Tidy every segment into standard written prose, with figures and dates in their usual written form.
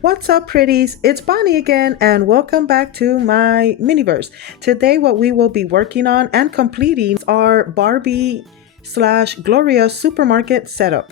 What's up, pretties? It's Bonnie again, and welcome back to my miniverse. Today, what we will be working on and completing is our Barbie slash Gloria supermarket setup.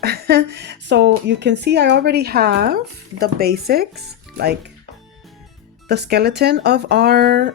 So you can see I already have the basics, like the skeleton of our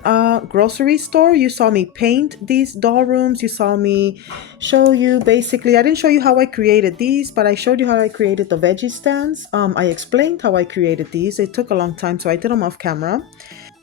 grocery store. You saw me paint these doll rooms. You saw me show you basically, I didn't show you how I created these, but I showed you how I created the veggie stands. I explained how I created these. It took a long time, so I did them off camera.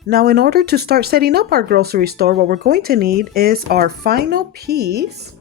Now, in order to start setting up our grocery store, what we're going to need is our final piece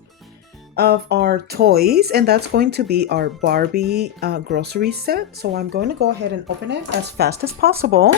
of our toys, and that's going to be our Barbie grocery set. So I'm going to go ahead and open it as fast as possible.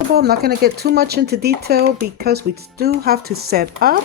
I'm not going to get too much into detail because we do have to set up,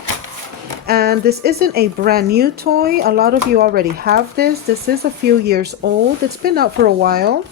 and this isn't a brand new toy. A lot of you already have this. This is a few years old. It's been out for a while.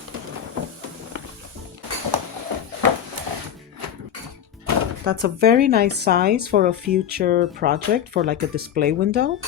That's a very nice size for a future project, for like a display window.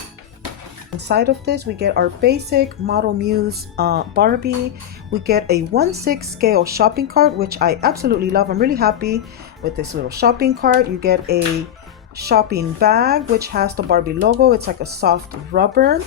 Inside of this, we get our basic Model Muse Barbie. We get a 1/6 scale shopping cart, which I absolutely love. I'm really happy with this little shopping cart. You get a shopping bag, which has the Barbie logo. It's like a soft rubber.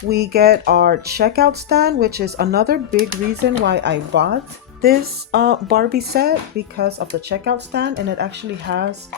We get our checkout stand, which is another big reason why I bought this Barbie set, because of the checkout stand, and it actually has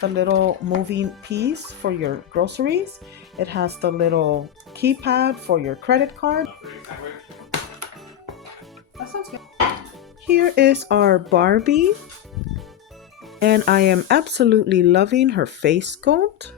the little moving piece for your groceries. It has the little keypad for your credit card. That sounds good. Here is our Barbie, and I am absolutely loving her face sculpt.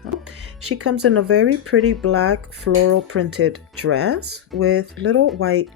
She comes in a very pretty black floral printed dress with little white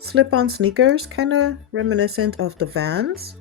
slip-on sneakers, kind of reminiscent of the Vans.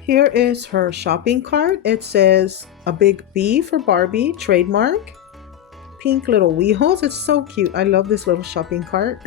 Here is her shopping cart. It says a big B for Barbie, trademark. Pink little wheels. It's so cute. I love this little shopping cart.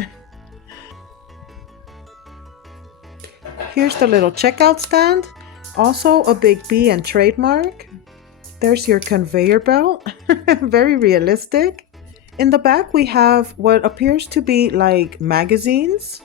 Here's the little checkout stand. Also a big B and trademark. There's your conveyor belt. Very realistic. In the back, we have what appears to be like magazines,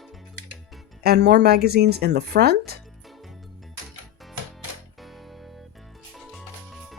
and more magazines in the front.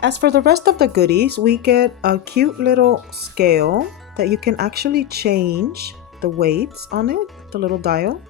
As for the rest of the goodies, we get a cute little scale that you can actually change the weights on it, the little dial.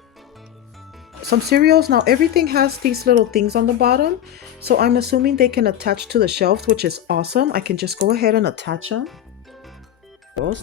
Some cereals. Now everything has these little things on the bottom, so I'm assuming they can attach to the shelves, which is awesome. I can just go ahead and attach them.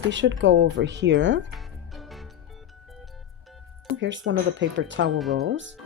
These should go over here. Here's one of the paper towel rolls.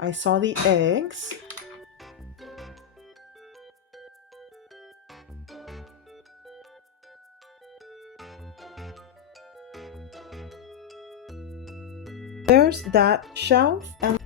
I saw the eggs. There's that shelf, and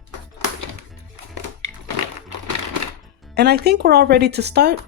I think we're all ready to start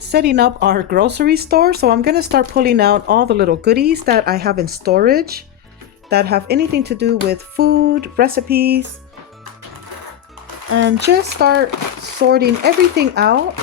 setting up our grocery store. So I'm gonna start pulling out all the little goodies that I have in storage that have anything to do with food, recipes, and just start sorting everything out.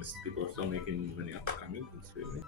and people are still making money off of comic books, really.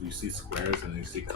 You see squares and you see.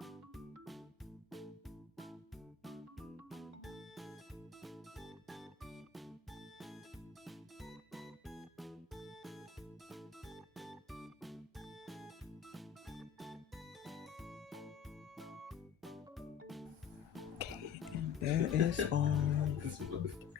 Okay, and there is our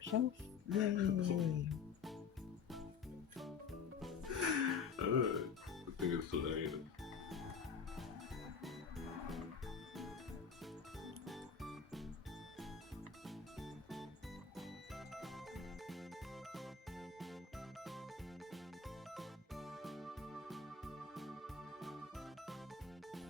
shelf. Yay! I think it's hilarious.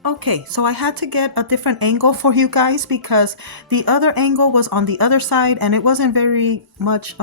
Okay, so I had to get a different angle for you guys because the other angle was on the other side and it wasn't very much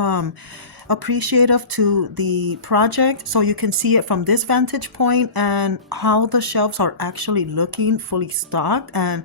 appreciative to the project. So you can see it from this vantage point and how the shelves are actually looking fully stocked, and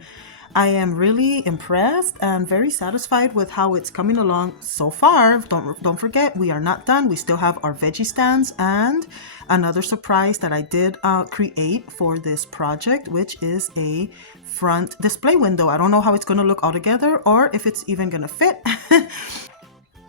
I am really impressed and very satisfied with how it's coming along so far. Don't forget, we are not done. We still have our veggie stands and another surprise that I did create for this project, which is a front display window. I don't know how it's going to look all together or if it's even going to fit.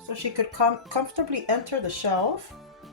So she could comfortably enter the shelf.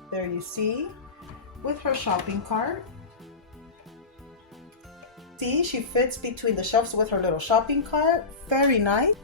There you see, with her shopping cart. See, she fits between the shelves with her little shopping cart. Very nice.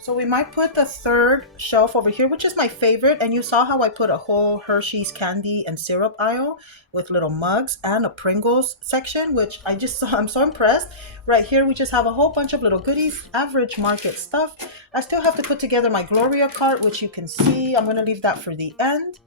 So we might put the third shelf over here, which is my favorite. And you saw how I put a whole Hershey's candy and syrup aisle with little mugs and a Pringles section, which I just saw. I'm so impressed. Right here, we just have a whole bunch of little goodies, average market stuff. I still have to put together my Gloria cart, which you can see. I'm going to leave that for the end.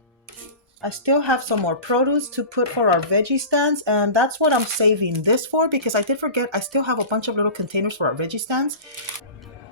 I still have some more produce to put for our veggie stands, and that's what I'm saving this for because I did forget I still have a bunch of little containers for our veggie stands.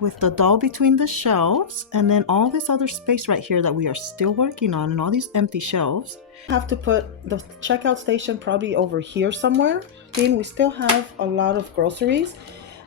With the doll between the shelves and then all this other space right here that we are still working on and all these empty shelves. I have to put the checkout station probably over here somewhere. Then we still have a lot of groceries.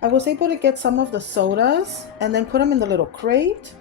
I was able to get some of the sodas and then put them in the little crate.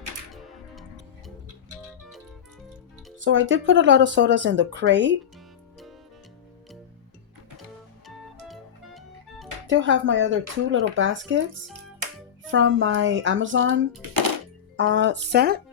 So I did put a lot of sodas in the crate. Still have my other two little baskets from my Amazon set.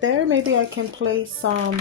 There, maybe I can place some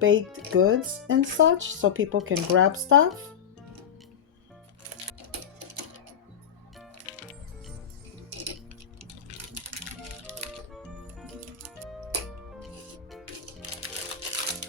baked goods and such so people can grab stuff.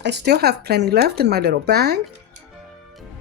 I still have plenty left in my little bag.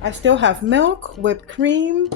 I still have milk, whipped cream,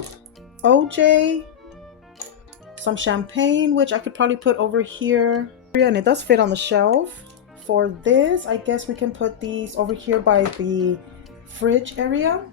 OJ, some champagne, which I could probably put over here. And it does fit on the shelf. For this, I guess we can put these over here by the fridge area.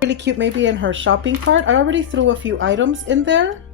Really cute, maybe in her shopping cart. I already threw a few items in there,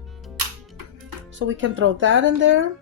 so we can throw that in there.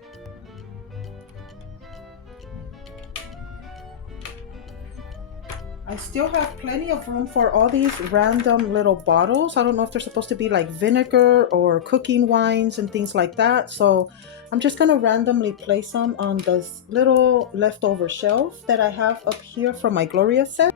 I still have plenty of room for all these random little bottles. I don't know if they're supposed to be like vinegar or cooking wines and things like that. So I'm just going to randomly place them on this little leftover shelf that I have up here from my Gloria set.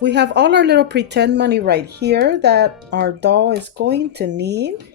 We have all our little pretend money right here that our doll is going to need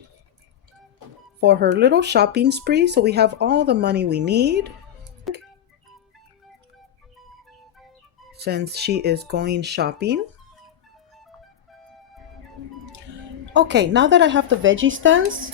for her little shopping spree. So we have all the money we need since she is going shopping. Okay, now that I have the veggie stands,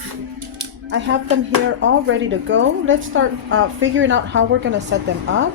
I have them here all ready to go. Let's start figuring out how we're gonna set them up.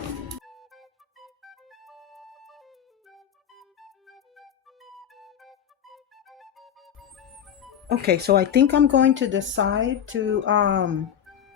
Okay, so I think I'm going to decide to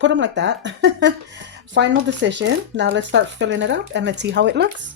put them like that. Final decision. Now let's start filling it up and let's see how it looks.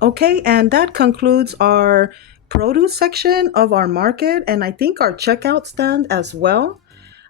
Okay, and that concludes our produce section of our market and I think our checkout stand as well.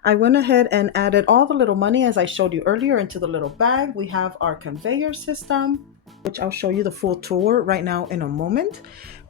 I went ahead and added all the little money as I showed you earlier into the little bag. We have our conveyor system, which I'll show you the full tour right now in a moment.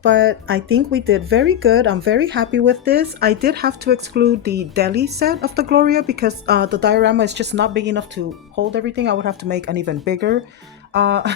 But I think we did very good. I'm very happy with this. I did have to exclude the deli set of the Gloria because the diorama is just not big enough to hold everything. I would have to make an even bigger uh,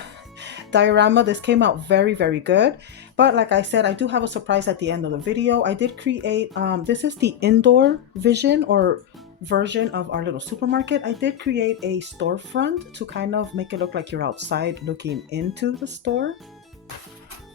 diorama. This came out very, very good. But like I said, I do have a surprise at the end of the video. I did create, this is the indoor vision or version of our little supermarket. I did create a storefront to kind of make it look like you're outside looking into the store.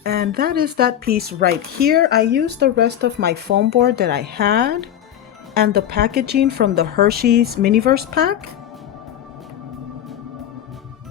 And that is that piece right here. I used the rest of my foam board that I had and the packaging from the Hershey's Miniverse pack.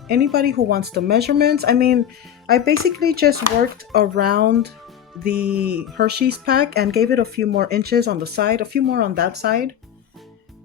Anybody who wants the measurements, I mean, I basically just worked around the Hershey's pack and gave it a few more inches on the side, a few more on that side.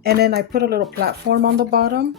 And then I put a little platform on the bottom.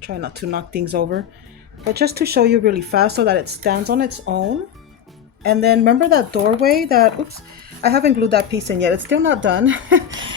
Try not to knock things over, but just to show you really fast so that it stands on its own. And then remember that doorway that, oops, I haven't glued that piece in yet. It's still not done.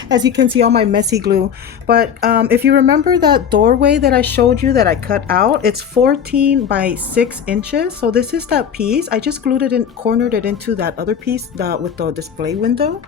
As you can see, all my messy glue. But if you remember that doorway that I showed you that I cut out, it's 14 by 6 inches. So this is that piece. I just glued it in, cornered it into that other piece with the display window.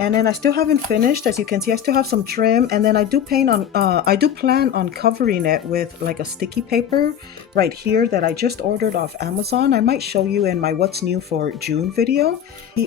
And then I still haven't finished. As you can see, I still have some trim. And then I do plan on covering it with like a sticky paper right here that I just ordered off Amazon. I might show you in my What's New for June video,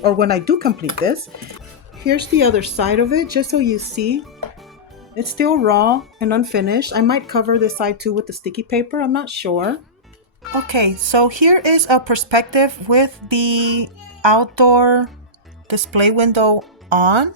or when I do complete this. Here's the other side of it, just so you see. It's still raw and unfinished. I might cover this side too with the sticky paper. I'm not sure. Okay, so here is a perspective with the outdoor display window on.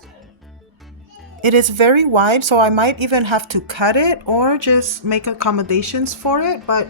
It is very wide, so I might even have to cut it or just make accommodations for it, but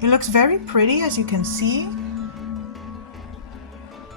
it looks very pretty, as you can see.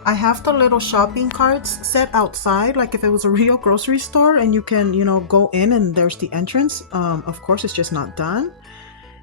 I have the little shopping carts set outside like if it was a real grocery store, and you can, go in and there's the entrance. Of course, it's just not done.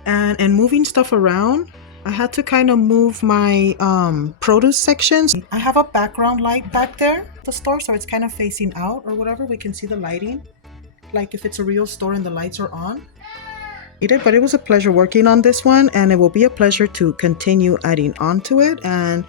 And moving stuff around, I had to kind of move my produce sections. I have a background light back there, the store, so it's kind of facing out or whatever. We can see the lighting, like if it's a real store and the lights are on. But it was a pleasure working on this one, and it will be a pleasure to continue adding on to it. And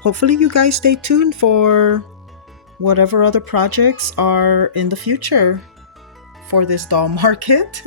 hopefully you guys stay tuned for whatever other projects are in the future for this doll market.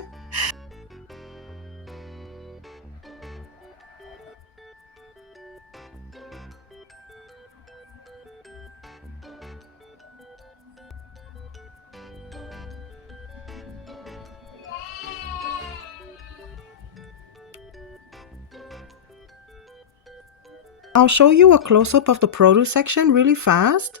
I'll show you a close-up of the produce section really fast.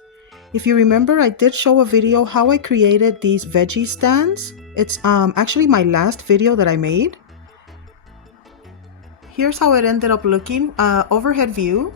If you remember, I did show a video how I created these veggie stands. It's actually my last video that I made. Here's how it ended up looking, overhead view.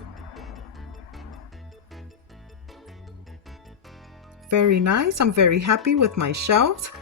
Very nice. I'm very happy with my shelves.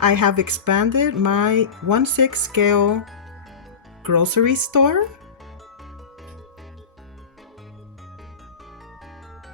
I have expanded my 1/6 scale grocery store.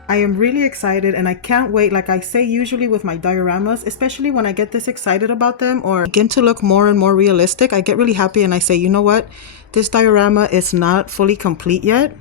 I am really excited and I can't wait. Like I say usually with my dioramas, especially when I get this excited about them or begin to look more and more realistic, I get really happy and I say, you know what? This diorama is not fully complete yet.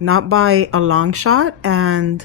Not by a long shot. And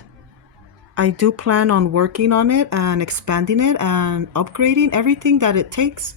I do plan on working on it and expanding it and upgrading everything that it takes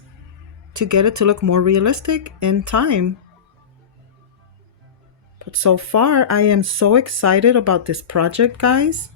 to get it to look more realistic in time. But so far, I am so excited about this project, guys.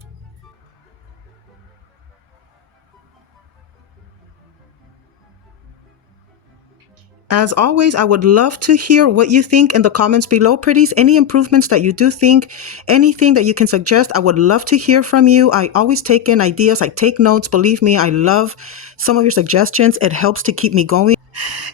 As always, I would love to hear what you think in the comments below, pretties. Any improvements that you do think, anything that you can suggest, I would love to hear from you. I always take in ideas. I take notes. Believe me, I love some of your suggestions. It helps to keep me going.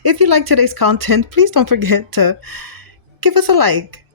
If you like today's content, please don't forget to give us a like,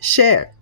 share,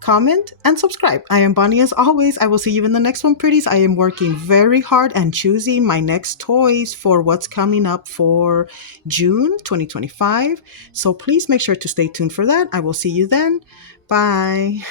comment, and subscribe. I am Bonnie as always. I will see you in the next one, pretties. I am working very hard and choosing my next toys for what's coming up for June 2025. So please make sure to stay tuned for that. I will see you then. Bye.